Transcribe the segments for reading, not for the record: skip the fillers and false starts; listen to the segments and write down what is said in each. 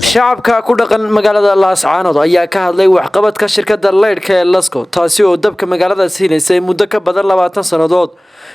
shacabka ku dhaqan magaalada Laascaanood ayaa ka hadlay waxqabadka shirkadda leydhka ee Lasco taasi oo dabka magaalada siinaysay muddo ka badan 20 sanadood.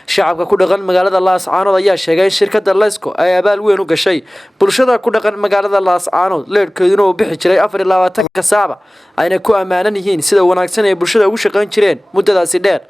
shacabka ku dhaqan magaalada Laascaanood ayaa sheegay in shirkadda Lasco ay abaal weyn u gashay bulshada ku dhaqan magaalada Laascaanood leydhkeeduna uu bixi jiray 24 saac ayna ku amaanan yihiin sida wanaagsan ee bulshada ugu shaqayn jireen muddadaasi dheer.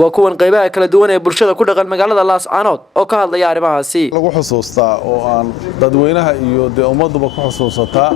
waa kuwan qaybaha kala duwan ee bulshada ku dhaqan magaalada Laascaanood oo ka hadlaya arrimahaasi. lagu xusuustaa oo aan dadweynaha iyo ummaduba ku xusuusataa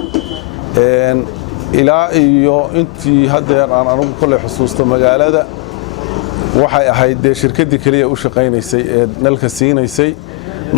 ilaa iyo intii hadeer aan anigu kale xusuusto magaalada waxay ahayd shirkadii kaliya u shaqeynaysay ee nalka siinaysay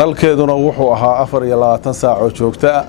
nalkeeduna wuxuu ahaa 24 saac oo joogto ah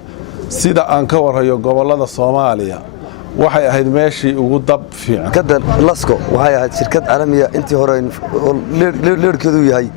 sida aan ka warayo gobolada Soomaaliya waxay ahayd meeshii ugu dab fiican. shirkadda Lasco waxay ahayd shirkad caalami ah intii hore leerkeedu yahay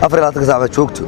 24 saac joogto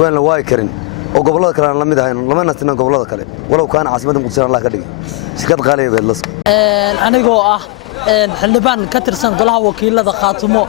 waan la waay karin oo gobolada kale aan la mid ahayn lama nastina gobolada kale walow kaan caasimada Muqdisho Allah ka dhigay shirkad qaali ah Lasco anigoo ah xildhibaan ka tirsan golaha wakiilada Qaatumo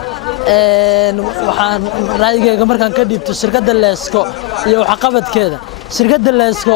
waxaan raayigayga markaan ka dhibto shirkadda Lasco iyo waxqabadkeeda. shirkadda Lasco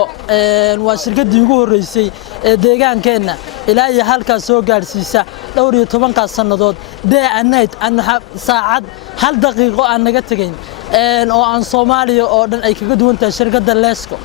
waa shirkadii ugu horeysay ee deegaankeena ilaa iyo halkaas soo gaarsiisa dhowr iyo 10 sanadood day and night aan saacad hal daqiiqo aan naga tagayn oo aan Soomaaliya oo dhan ay kaga duwan tahay shirkadda Lasco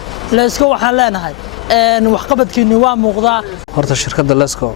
waxaan leenahay waxqabadkiina waa muuqdaa. horta shirkadda Lasco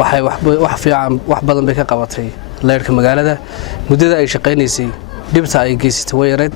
waxay wax fiican wax badan bay ka qabatay leerka magaalada muddada ay shaqeynaysay dibta ay geysatay way yareed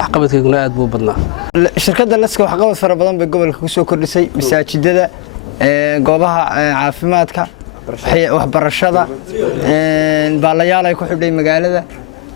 waxqabadkeeduna aad buu badnaa. shirkadda Lasco waxqabad fara badan bay gobolka ku soo kordhisay masaajidada goobaha caafimaadka waxbarashada baalayaal ay ku xidhay magaalada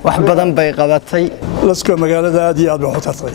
wax badan bay qabatay. Lasco magaalada aad iyo aad u xatartay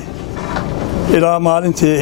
ilaa maalintii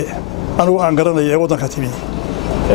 anigu aan garanayay wadanka timi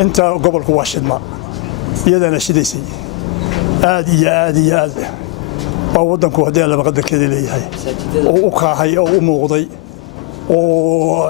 inta gobolku waa shidma iyadana shidaysay aad iyo aad waa wadanku hadii la qadarkeeda leeyahay oo u kaahay oo u muuqday oo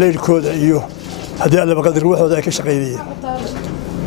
leerkooda iyo hadii la qadar waxooda ay ka shaqeynayeen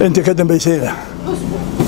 inta ka dambeysayna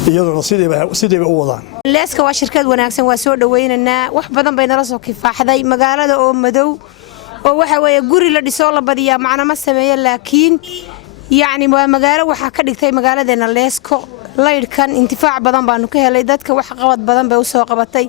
iyadoo sidii u wadaan. Lasco waa shirkad wanaagsan waa soo dhaweynana wax badan bay nala soo kifaaxday magaalada oo madow oo waxa weeye guri la dhiso la badiyaa macna ma sameeyo laakiin yaani waa magaalo waxa ka dhigtay magaaladeena Lasco leydhkan intifaac badan baanu ka helay dadka wax qabad badan bay u soo qabatay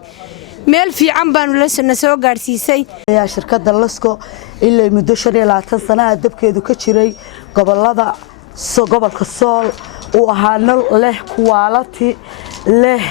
meel fiican baanu la soo gaarsiisay. shirkadda Lasco ilaa muddo 25 sano dabkeedu ka jiray gobolada gobolka Sool oo ahaa nal leh quality leh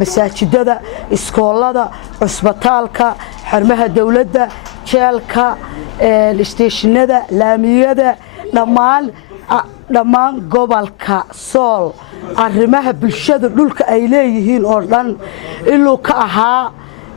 masaajidada iskoolada cusbitaalka xarumaha dawladda jeelka isteeshinada laamiyada dhammaan gobolka Sool arrimaha bulshada dhulka ay leeyihiin oo dhan ilaa ka ahaa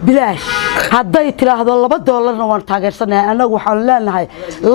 bilaash haday tiraahdo $2 waan taageersanahay anagu waxaan leenahay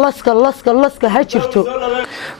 Lasco ha jirto.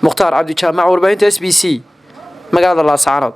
Mukhtaar Cabdi Jaamac warbaahinta SBC magaalada Laascaanood.